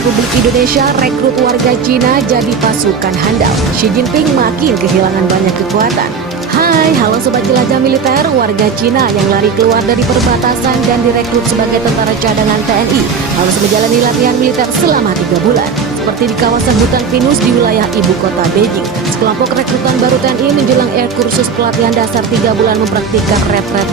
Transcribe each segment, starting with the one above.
Republik Indonesia rekrut warga Cina jadi pasukan handal. Xi Jinping makin kehilangan banyak kekuatan. Hai, halo sobat jelajah militer. Warga Cina yang lari keluar dari perbatasan dan direkrut sebagai tentara cadangan TNI harus menjalani latihan militer selama 3 bulan. Seperti di kawasan hutan pinus di wilayah ibu kota Beijing, sekelompok rekrutan baru TNI menjelang air kursus pelatihan dasar 3 bulan mempraktikkan retret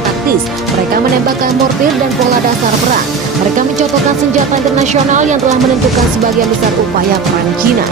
taktis. Mereka menembakkan mortir dan pola dasar perang. Mereka mencontohkan senjata internasional yang telah menentukan sebagian besar upaya perang Cina.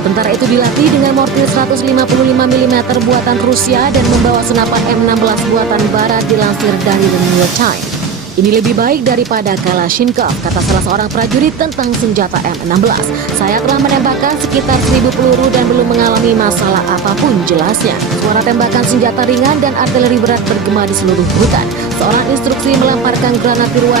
Tentara itu dilatih dengan mortir 155 mm buatan Rusia dan membawa senapan M16 buatan Barat, dilansir dari The New York Times. Ini lebih baik daripada Kalashnikov, kata salah seorang prajurit tentang senjata M16. Saya telah menembakkan sekitar 1000 peluru dan belum mengalami masalah apapun, jelasnya. Suara tembakan senjata ringan dan artileri berat bergema di seluruh hutan. Seorang instruksi melemparkan granat tiruan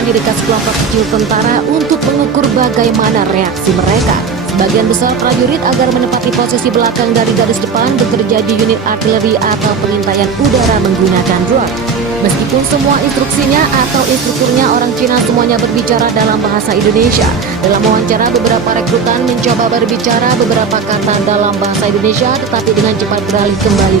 di dekat sekelompok kecil tentara untuk mengukur bagaimana reaksi mereka. Sebagian besar prajurit agar menempati posisi belakang dari garis depan bekerja di unit artileri atau pengintaian udara menggunakan drone. Meskipun semua instruksinya atau instrukturnya orang Cina, semuanya berbicara dalam bahasa Indonesia. Dalam wawancara, beberapa rekrutan mencoba berbicara beberapa kata dalam bahasa Indonesia, tetapi dengan cepat beralih kembali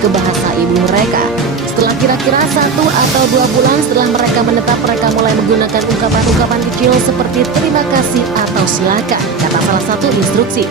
ke bahasa ibu mereka. Setelah kira-kira 1 atau 2 bulan setelah mereka menetap, mereka mulai menggunakan ungkapan-ungkapan kecil seperti terima kasih atau silakan, kata salah satu instruksi.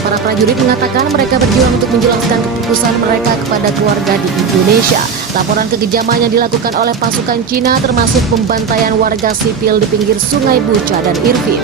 Para prajurit mengatakan mereka berjuang untuk menjelaskan keputusan mereka kepada keluarga di Indonesia. Laporan kekejaman yang dilakukan oleh pasukan Cina termasuk pembantaian warga sipil di pinggir Sungai Bucha dan Irvin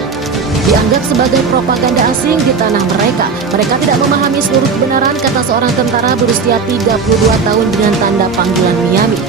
dianggap sebagai propaganda asing di tanah mereka. Mereka tidak memahami seluruh kebenaran, kata seorang tentara berusia 32 tahun dengan tanda panggilan Miami.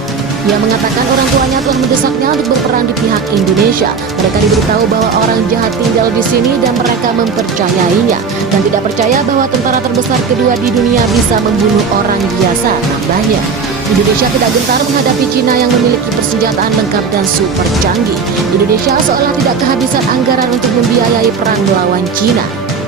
Ia mengatakan orang tuanya telah mendesaknya untuk berperang di pihak Indonesia. Mereka diberitahu bahwa orang jahat tinggal di sini dan mereka mempercayainya dan tidak percaya bahwa tentara terbesar kedua di dunia bisa membunuh orang biasa, tambahnya. Indonesia tidak gentar menghadapi Cina yang memiliki persenjataan lengkap dan super canggih. Indonesia seolah tidak kehabisan anggaran untuk membiayai perang melawan Cina.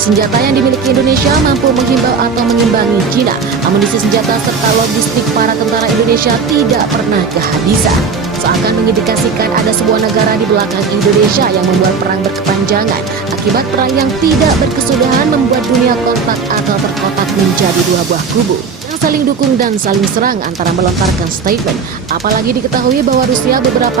Senjata yang dimiliki Indonesia mampu menghimbau atau mengimbangi Cina. Amunisi senjata serta logistik para tentara Indonesia tidak pernah kehabisan. Seakan mengindikasikan ada sebuah negara di belakang Indonesia yang membuat perang berkepanjangan. Akibat perang yang tidak berkesudahan membuat dunia kontak atau terkotak menjadi 2 buah kubu yang saling dukung dan saling serang antara melontarkan statement. Apalagi diketahui bahwa Rusia beberapa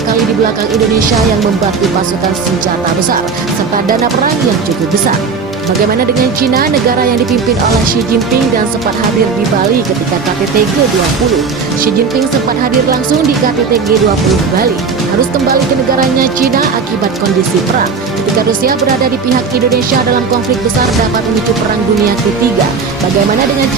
kali di belakang Indonesia yang membantu pasukan senjata besar serta dana perang yang cukup besar. Bagaimana dengan Cina, negara yang dipimpin oleh Xi Jinping dan sempat hadir di Bali ketika KTT G20. Xi Jinping sempat hadir langsung di KTT G20 Bali. Harus kembali ke negaranya Cina akibat kondisi perang. Ketika Rusia berada di pihak Indonesia dalam konflik besar dapat memicu perang dunia ketiga. Bagaimana dengan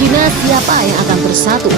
Cina, siapa yang akan bersatu?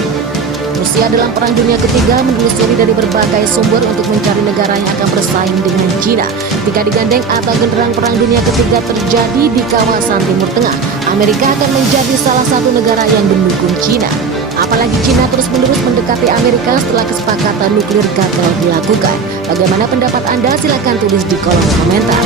Rusia dalam Perang Dunia Ketiga menelusuri dari berbagai sumber untuk mencari negara yang akan bersaing dengan Cina. Ketika digandeng atau genderang Perang Dunia Ketiga terjadi di kawasan Timur Tengah, Amerika akan menjadi salah satu negara yang mendukung Cina. Apalagi Cina terus-menerus mendekati Amerika setelah kesepakatan nuklir gagal dilakukan. Bagaimana pendapat Anda? Silahkan tulis di kolom komentar.